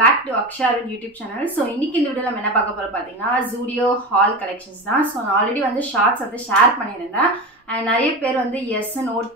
back to Aksha YouTube channel. So, in this video, we will see Zudio haul collections. So, I already வந்து shorts வந்து share பண்ணிருந்தேன் and நிறைய பேர் வந்து yes note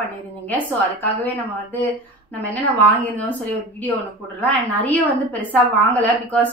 பண்ணிருந்தீங்க. So, அதுக்காகவே நம்ம என்னென்ன வாங்கியிருந்தோம் சொல்லி ஒரு வீடியோ ஒன்னு போட்டுறலாம். and நிறைய வந்து பெருசா வாங்கல because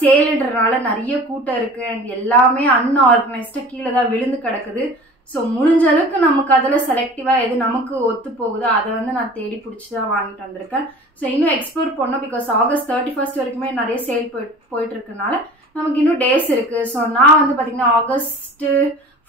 சேல்ன்றனால நிறைய கூட்டம் இருக்கு and எல்லாமே அன்ஆர்கனைஸ்டா கீழ தான் விழுந்து கிடக்குது. So, முடிஞ்ச அளவுக்கு நமக்கு அதல செலக்டிவா எது நமக்கு ஒத்து போகுதோ அத வந்து நான் தேடி பிடிச்சு தான் வாங்கிட்டு வந்திருக்கேன். சோ இன்னும் எக்ஸ்ப்ளோர் பண்ணனும் because ஆகஸ்ட் 31st வரைக்குமே நிறைய சேல் போயிட்டு இருக்கனால நமக்கு இன்னும் டேஸ் இருக்கு. சோ நான் வந்து பாத்தீங்கன்னா ஆகஸ்ட்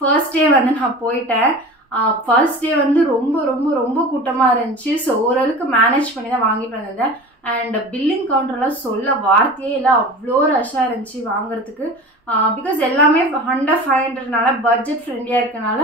ஃபர்ஸ்ட் டே வந்து நான் போயிட்டேன். ஃபர்ஸ்ட் டே வந்து ரொம்ப ரொம்ப ரொம்ப கூட்டமா இருந்துச்சு. சோ ஓரளவுக்கு மேனேஜ் பண்ணி தான் வாங்கிட்டு வந்தேன். and billing counterல சொல்ல வார்த்தையே இல்ல, அவ்ளோ ரஷ்ஷா இருந்துச்சு வாங்குறதுக்கு. because எல்லாமே 100-500னால பட்ஜெட் ஃப்ரெண்ட்லியா இருக்கனால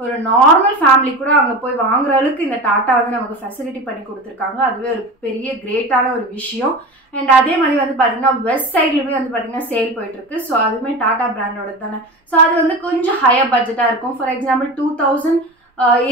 ஒரு நார்மல் ஃபேமிலி கூட அங்க போய் வாங்குற அளவுக்கு இந்த டாடா வந்து நமக்கு ஃபெசிலிட்டி பண்ணி கொடுத்திருக்காங்க. அதுவே ஒரு பெரிய கிரேட்டான ஒரு விஷயம். and அதே மாதிரி வந்து பாத்தீங்கன்னா வெஸ்ட் சைட்லயுமே வந்து பாத்தீங்கன்னா சேல் போயிட்டு இருக்கு. சோ அதுமே டாடா பிராண்டோட தானே. சோ அது வந்து கொஞ்சம் ஹையர் பட்ஜெட்டா இருக்கும். ஃபார் எக்ஸாம்பிள் 2000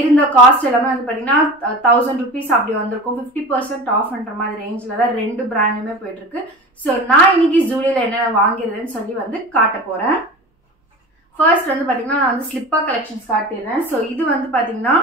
இருந்த காஸ்ட் எல்லாமே வந்து பாத்தீங்கன்னா 1000 rupees அப்படி வந்திருக்கும். 50% ஆஃப்ன்ற மாதிரி ரேஞ்ச்ல தான் ரெண்டு பிராண்டுமே போயிட்டு இருக்கு. சோ நான் இன்னைக்கு ஜூடியோல என்ன வாங்கிருந்தேன்னு சொல்லி வந்து காட்ட போறேன். ஃபர்ஸ்ட் வந்து பாத்தீங்கன்னா நான் வந்து ஸ்லிப்பர் கலெக்ஷன்ஸ் காட்டிடுறேன். சோ இது வந்து பாத்தீங்கன்னா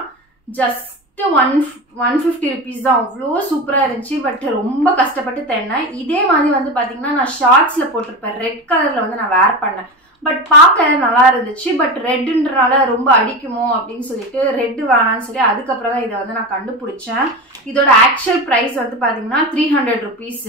ஜஸ்ட் 150 rupees தான். அவ்வளோ சூப்பரா இருந்துச்சு. பட் ரொம்ப கஷ்டப்பட்டு தேடினேன். இதே மாதிரி வந்து பாத்தீங்கன்னா நான் ஷார்ட்ஸ்ல போட்டிருப்பேன். ரெட் கலர்ல வந்து நான் வேர் பண்ணேன். பட் பார்க்க நல்லா இருந்துச்சு. பட் ரெட்ன்றனால ரொம்ப அடிக்குமோ அப்படின்னு சொல்லிட்டு ரெட் வேணான்னு சொல்லி அதுக்கப்புறம் தான் இதை வந்து நான் கண்டுபிடிச்சேன். இதோட ஆக்சுவல் பிரைஸ் வந்து பாத்தீங்கன்னா 300 rupees.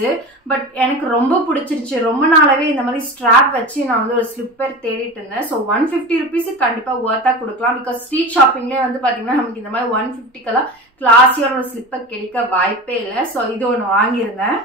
பட் எனக்கு ரொம்ப பிடிச்சிருச்சு. ரொம்ப நாளாவே இந்த மாதிரி ஸ்ட்ராப் வச்சு நான் வந்து ஒரு ஸ்லிப்பர் தேடிட்டு இருந்தேன். ஸோ 150 rupees கண்டிப்பா ஒர்த்தா கொடுக்கலாம். பிகாஸ் ஸ்ட்ரீட் ஷாப்பிங்லேயே வந்து பாத்தீங்கன்னா நமக்கு இந்த மாதிரி 150க்கெல்லாம் கிளாஸியான ஒரு ஸ்லிப்பர் கிடைக்க வாய்ப்பே இல்லை. ஸோ இது ஒன்று வாங்கியிருந்தேன்.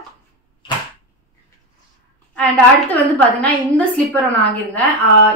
அண்ட் அடுத்து வந்து பாத்தீங்கன்னா இந்த ஸ்லிப்பர் ஒன்று வாங்கியிருந்தேன்.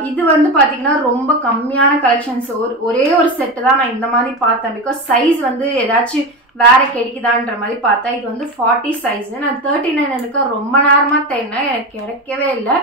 இது வந்து பாத்தீங்கன்னா ரொம்ப கம்மியான கலெக்ஷன்ஸ். ஒரே ஒரு செட்டு தான் நான் இந்த மாதிரி பார்த்தேன். பிகாஸ் சைஸ் வந்து ஏதாச்சும் வேற கிடைக்குதான்ற மாதிரி பார்த்தேன். இது வந்து 40 சைஸ். நான் 39 எனக்கு ரொம்ப நேரமா தேடினேன், எனக்கு கிடைக்கவே இல்லை.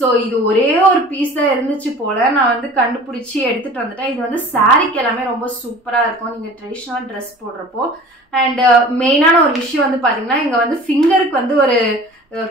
ஸோ இது ஒரே ஒரு பீஸ் தான் இருந்துச்சு போல. நான் வந்து கண்டுபிடிச்சி எடுத்துட்டு வந்துட்டேன். இது வந்து சாரிக்கு எல்லாமே ரொம்ப சூப்பரா இருக்கும் நீங்க ட்ரெடிஷ்னல் ட்ரெஸ் போடுறப்போ. அண்ட் மெயினான ஒரு விஷயம் வந்து பாத்தீங்கன்னா இங்க வந்து ஃபிங்கருக்கு வந்து ஒரு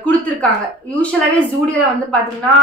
கொடுத்துருக்காங்க. யூஸ்வலாவே ஜூடியோல வந்து பாத்தீங்கன்னா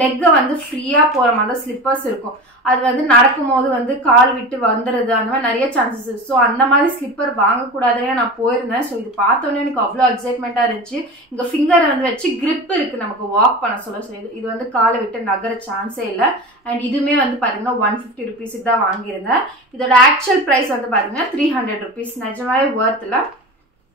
லெக்க வந்து ஃப்ரீயா போற மாதிரி ஸ்லிப்பர்ஸ் இருக்கும். அது வந்து நடக்கும் போது வந்து கால் விட்டு வந்துடுது, அந்த மாதிரி நிறைய சான்சஸ் இருக்கு. ஸோ அந்த மாதிரி ஸ்லிப்பர் வாங்கக்கூடாதுன்னு நான் போயிருந்தேன். ஸோ இது பார்த்தோன்னே எனக்கு அவ்வளோ எக்ஸைட்மெண்டா இருந்துச்சு. இங்க ஃபிங்கரை வந்து வச்சு கிரிப் இருக்கு நமக்கு வாக் பண்ண சொல்ல. ஸோ இது வந்து காலை விட்டு நகர சான்ஸே இல்லை. அண்ட் இதுவுமே வந்து பாத்தீங்கன்னா 150 rupees தான் வாங்கியிருந்தேன். இதோட ஆக்சுவல் பிரைஸ் வந்து பாத்தீங்கன்னா 300 rupees. நிஜமாவே ஒர்த் இல்லை.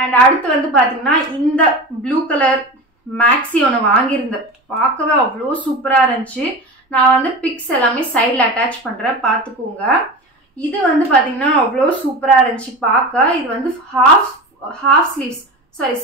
அண்ட் அடுத்து வந்து பாத்தீங்கன்னா இந்த ப்ளூ கலர் மேக்ஸி ஒன்று வாங்கியிருந்தேன். பார்க்கவே அவ்வளோ சூப்பரா இருந்துச்சு. நான் வந்து பிக்ஸ் எல்லாமே சைட்ல அட்டாச் பண்றேன், பாத்துக்கோங்க. இது வந்து பாத்தீங்கன்னா அவ்வளோ சூப்பரா இருந்துச்சு பார்க்க. இது வந்து ஹாஃப்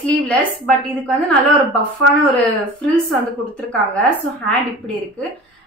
ஸ்லீவ்லெஸ். பட் இதுக்கு வந்து நல்ல ஒரு பஃப்பான ஒரு ஃப்ரில்ஸ் வந்து கொடுத்துருக்காங்க. ஸோ ஹேண்ட் இப்படி இருக்கு.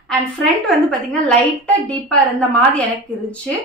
அண்ட் ஃப்ரண்ட் வந்து பாத்தீங்கன்னா லைட்டா டீப்பா இருந்த மாதிரி எனக்கு இருந்துச்சு.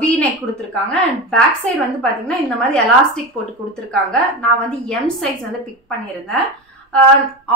வி நெக் கொடுத்துருக்காங்க. அண்ட் பேக் சைடு வந்து பாத்தீங்கன்னா இந்த மாதிரி எலாஸ்டிக் போட்டு கொடுத்துருக்காங்க. நான் வந்து எம் சைஸ் வந்து பிக் பண்ணியிருந்தேன்.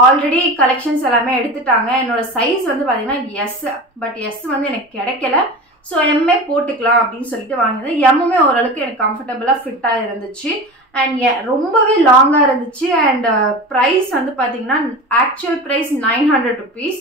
ஆல்ரெடி கலெக்ஷன்ஸ் எல்லாமே எடுத்துட்டாங்க. என்னோட சைஸ் வந்து பாத்தீங்கன்னா எஸ். பட் எஸ் வந்து எனக்கு கிடைக்கல. ஸோ எம்ஏ போட்டுக்கலாம் அப்படின்னு சொல்லிட்டு வாங்கினேன். எம்முமே ஓரளவுக்கு எனக்கு கம்ஃபர்டபுளா ஃபிட்டா இருந்துச்சு. அண்ட் ரொம்பவே லாங்கா இருந்துச்சு. அண்ட் ப்ரைஸ் வந்து பாத்தீங்கன்னா ஆக்சுவல் ப்ரைஸ் 900 rupees.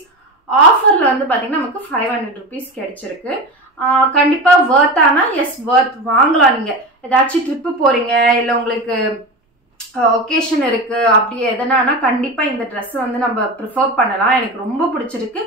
ஆஃபர்ல வந்து பாத்தீங்கன்னா நமக்கு 500 rupees கிடைச்சிருக்கு. கண்டிப்பா வர்த்தானா எஸ் வர்த் வாங்கலாம். நீங்க ஏதாச்சும் ட்ரிப்பு போறீங்க இல்ல உங்களுக்கு ஒகேஷன் இருக்கு அப்படி எதனா கண்டிப்பா இந்த ட்ரெஸ் வந்து நம்ம ப்ரிஃபர் பண்ணலாம். எனக்கு ரொம்ப பிடிச்சிருக்கு.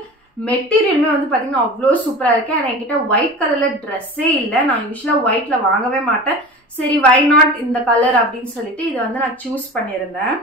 மெட்டீரியலுமே வந்து பாத்தீங்கன்னா அவ்வளோ சூப்பரா இருக்கு. ஆனா என்கிட்ட ஒயிட் கலர்ல ட்ரெஸ்ஸே இல்லை. நான் யூஸ்வலா ஒயிட்ல வாங்கவே மாட்டேன். சரி வை நாட் இந்த கலர் அப்படின்னு சொல்லிட்டு இதை வந்து நான் சூஸ் பண்ணியிருந்தேன்.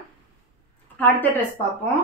அடுத்த ட்ரெஸ் பார்ப்போம்.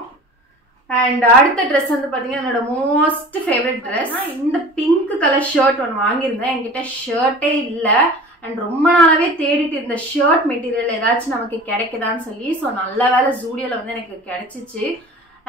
அண்ட் அடுத்த ட்ரெஸ் வந்து பாத்தீங்கன்னா என்னோட மோஸ்ட் ஃபேவரட் ட்ரெஸ். இந்த பிங்க் கலர் ஷர்ட் ஒன்று வாங்கியிருந்தேன். என்கிட்ட ஷர்ட்டே இல்லை. அண்ட் ரொம்ப நாளாவே தேடிட்டு இருந்த ஷர்ட் மெட்டீரியல் ஏதாச்சும் நமக்கு கிடைக்குதான்னு சொல்லி. ஸோ நல்ல வேலை ஜூடியோல வந்து எனக்கு கிடைச்சிச்சு.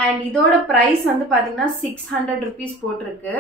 அண்ட் இதோட பிரைஸ் வந்து பாத்தீங்கன்னா 600 rupees போட்டிருக்கு.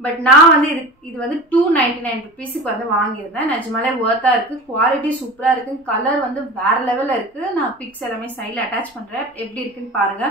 பட் நான் வந்து இது வந்து 299 rupeesக்கு வந்து வாங்கியிருந்தேன். நிஜமாலே ஒர்த்தா இருக்கு. குவாலிட்டி சூப்பரா இருக்கு. கலர் வந்து வேற லெவல்ல இருக்கு. நான் பிக்ஸ் எல்லாமே சைட்ல அட்டாச் பண்றேன், எப்படி இருக்குன்னு பாருங்க.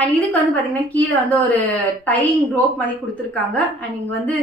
அண்ட் இதுக்கு வந்து பாத்தீங்கன்னா கீழே வந்து ஒரு டையிங் ரோப் மாதிரி கொடுத்துருக்காங்க. அண்ட் இங்க வந்து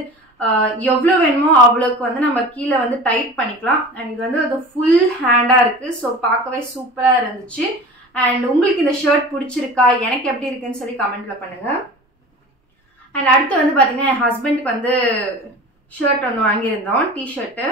எவ்வளோ வேணுமோ அவ்வளோக்கு வந்து நம்ம கீழே வந்து டைட் பண்ணிக்கலாம். அண்ட் இது வந்து அது ஃபுல் ஹேண்டாக இருக்குது. ஸோ பார்க்கவே சூப்பராக இருந்துச்சு. அண்ட் உங்களுக்கு இந்த ஷர்ட் பிடிச்சிருக்கா, எனக்கு எப்படி இருக்குன்னு சொல்லி கமெண்ட்ல பண்ணுங்க. அண்ட் அடுத்து வந்து பார்த்தீங்கன்னா என் ஹஸ்பண்டுக்கு வந்து ஷர்ட் ஒன்று வாங்கியிருந்தோம், டிஷர்ட்டு.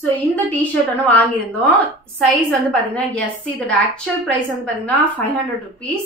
ஸோ இந்த டிஷர்ட் ஒன்று வாங்கியிருந்தோம். சைஸ் வந்து பார்த்தீங்கன்னா எஸ். இதோட ஆக்சுவல் ப்ரைஸ் வந்து பார்த்தீங்கன்னா 500 rupees.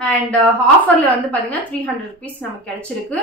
அண்ட் ஆஃபரில் வந்து பார்த்தீங்கன்னா 300 rupees நமக்கு கிடைச்சிருக்கு.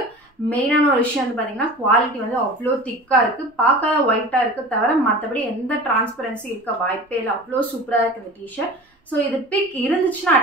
மெயினான ஒரு விஷயம் வந்து பார்த்தீங்கன்னா குவாலிட்டி வந்து அவ்வளோ திக்காக இருக்குது. பார்க்க ஒயிட்டாக இருக்குது தவிர மற்றபடி எந்த டிரான்ஸ்பரன்சி இருக்க வாய்ப்பே இல்லை. அவ்வளோ சூப்பராக இருக்குது இந்த டிஷர்ட். ஸோ இது பிக் இருந்துச்சுன்னா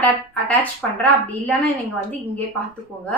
அட்டாச் பண்ணுறேன், அப்படி இல்லைன்னா நீங்கள் வந்து இங்கே பார்த்துக்கோங்க.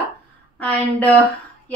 அண்ட்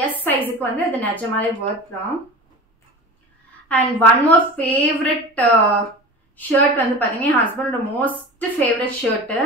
எஸ் சைஸுக்கு வந்து இது நிஜமாலே ஒர்த் தான். And one more favourite shirt வந்து பார்த்தீங்கன்னா என் ஹஸ்பண்டோட மோஸ்ட் ஃபேவரட் ஷர்ட்டு.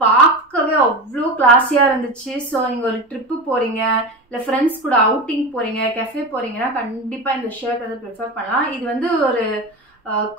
பார்க்கவே அவ்வளோ கிளாஸியாக இருந்துச்சு. ஸோ நீங்கள் ஒரு ட்ரிப்பு போகிறீங்க, இல்லை ஃப்ரெண்ட்ஸ் கூட அவுட்டிங் போகிறீங்க, கெஃபே போகிறீங்கன்னா கண்டிப்பாக இந்த ஷர்ட் வந்து ப்ரிஃபர் பண்ணலாம். இது வந்து ஒரு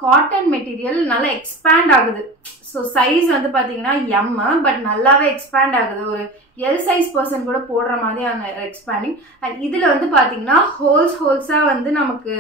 காட்டன் மெட்டீரியல், நல்லா எக்ஸ்பேண்ட் ஆகுது. ஸோ சைஸ் வந்து பார்த்தீங்கன்னா எம், பட் நல்லாவே எக்ஸ்பேண்ட் ஆகுது. ஒரு எல் சைஸ் பர்சன் கூட போடுற மாதிரியான எக்ஸ்பேண்டிங். அண்ட் இதில் வந்து பார்த்தீங்கன்னா ஹோல்ஸாக வந்து நமக்கு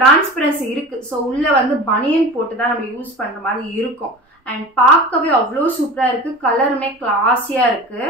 டிரான்ஸ்பரன்சி இருக்கு. ஸோ உள்ள வந்து பனியன் போட்டு தான் நம்ம யூஸ் பண்ற மாதிரி இருக்கும். அண்ட் பார்க்கவே அவ்வளோ சூப்பரா இருக்கு. கலருமே கிளாஸியா இருக்கு.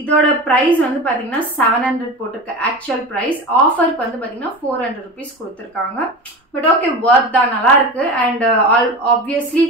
இதோட பிரைஸ் வந்து பாத்தீங்கன்னா 700 போட்டிருக்கு ஆக்சுவல் பிரைஸ். ஆஃபருக்கு வந்து பாத்தீங்கன்னா 400 rupees கொடுத்துருக்காங்க. பட் ஓகே, ஒர்த் தான், நல்லா இருக்கு. அண்ட் ஆப்வியஸ்லி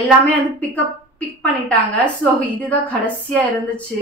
எல்லாமே வந்து பிக் பண்ணிட்டாங்க. ஸோ இதுதான் கடைசியா இருந்துச்சு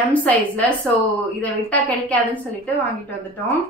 எம் சைஸ்ல. ஸோ இதை விட்டா கிடைக்காதுன்னு சொல்லிட்டு வாங்கிட்டு வந்துட்டோம்.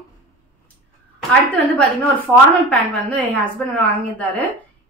அடுத்து வந்து பாத்தீங்கன்னா ஒரு ஃபார்மல் பேண்ட் வந்து என் ஹஸ்பண்ட் வாங்கியிருந்தாரு.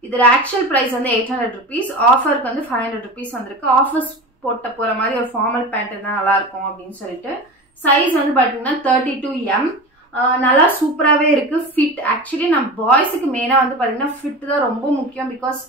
இதோட ஆக்சுவல் பிரைஸ் வந்து 800 rupees. ஆஃபருக்கு வந்து 500 rupees வந்திருக்கு. ஆஃபர்ஸ் போட்ட போற மாதிரி ஒரு ஃபார்மல் பேண்ட் தான் நல்லா இருக்கும் அப்படின்னு சொல்லிட்டு. சைஸ் வந்து பாத்தீங்கன்னா 32M. நல்லா சூப்பராகவே இருக்கு. ஃபிட் ஆக்சுவலி நம்ம பாய்ஸுக்கு மெயினாக வந்து பாத்தீங்கன்னா ஃபிட் தான் ரொம்ப முக்கியம். பிகாஸ்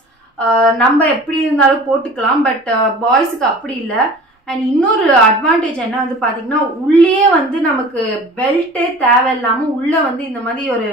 நம்ம எப்படி இருந்தாலும் போட்டுக்கலாம், பட் பாய்ஸுக்கு அப்படி இல்லை. அண்ட் இன்னொரு அட்வான்டேஜ் என்ன வந்து பாத்தீங்கன்னா உள்ளே வந்து நமக்கு பெல்ட்டே தேவையில்லாம உள்ள வந்து இந்த மாதிரி ஒரு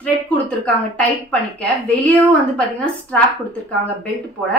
த்ரெட் கொடுத்துருக்காங்க டைட் பண்ணிக்க. வெளியவும் வந்து பாத்தீங்கன்னா ஸ்ட்ராப் கொடுத்துருக்காங்க பெல்ட் போட.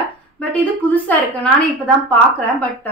பட் இது புதுசா இருக்கு, நானே இப்பதான் பாக்குறேன். பட்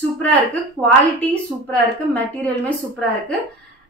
சூப்பரா இருக்கு, குவாலிட்டி சூப்பரா இருக்கு, மெட்டீரியலுமே சூப்பரா இருக்கு.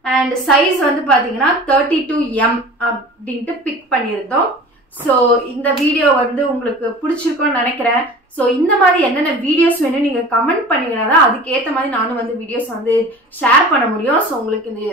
அண்ட் சைஸ் வந்து பாத்தீங்கன்னா 32M அப்படின்ட்டு பிக் பண்ணியிருந்தோம். ஸோ இந்த வீடியோ வந்து உங்களுக்கு பிடிச்சிருக்கும்னு நினைக்கிறேன். ஸோ இந்த மாதிரி என்னென்ன வீடியோஸ் வேணும் நீங்கள் கமெண்ட் பண்ணிங்கன்னா தான் அதுக்கேற்ற மாதிரி நானும் வந்து வீடியோஸ் வந்து ஷேர் பண்ண முடியும். ஸோ உங்களுக்கு இந்த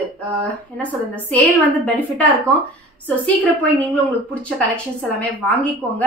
என்ன சொல்றது, இந்த சேல் வந்து பெனிஃபிட்டாக இருக்கும். ஸோ சீக்கிரம் போய் நீங்களும் உங்களுக்கு பிடிச்ச கலெக்ஷன்ஸ் எல்லாமே வாங்கிக்கோங்க.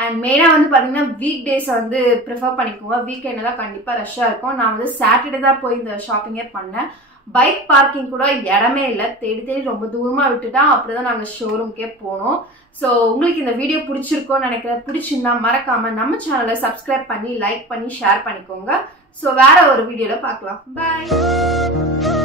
அண்ட் மெயினாக வந்து பார்த்தீங்கன்னா வீக் டேஸ் வந்து ப்ரிஃபர் பண்ணிக்கோங்க. வீக்கெண்டில் தான் கண்டிப்பாக ரஷ்ஷாக இருக்கும். நான் வந்து சாட்டர்டே தான் போய் இந்த ஷாப்பிங்கே பண்ணேன். பைக் பார்க்கிங் கூட இடமே இல்லை, தேடி ரொம்ப தூரமா விட்டுட்டா. அப்படிதான் நாங்க ஷோரூம்க்கே போனோம். ஸோ உங்களுக்கு இந்த வீடியோ பிடிச்சிருக்கோன்னு நினைக்கிறேன். பிடிச்சிருந்தா மறக்காம நம்ம சேனலை சப்ஸ்கிரைப் பண்ணி லைக் பண்ணி ஷேர் பண்ணிக்கோங்க. ஸோ வேற ஒரு வீடியோல பார்க்கலாம். பாய்.